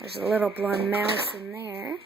There's a little blonde mouse in there.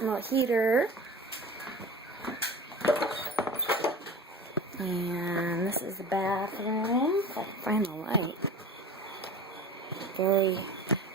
Little heater. And this is the bathroom. If I can find the light. Very,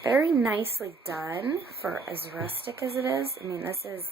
very nicely done for as rustic as it is. I mean, this is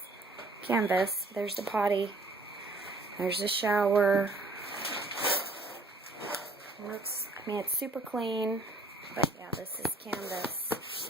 canvas. There's the potty. There's the shower. Looks, I mean, it's super clean. But yeah, this is canvas.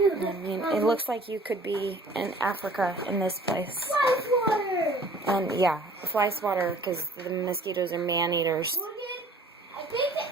I mean, it looks like you could be in Africa in this place. Fly swatter! And yeah, fly swatter because the mosquitoes are man-eaters. I think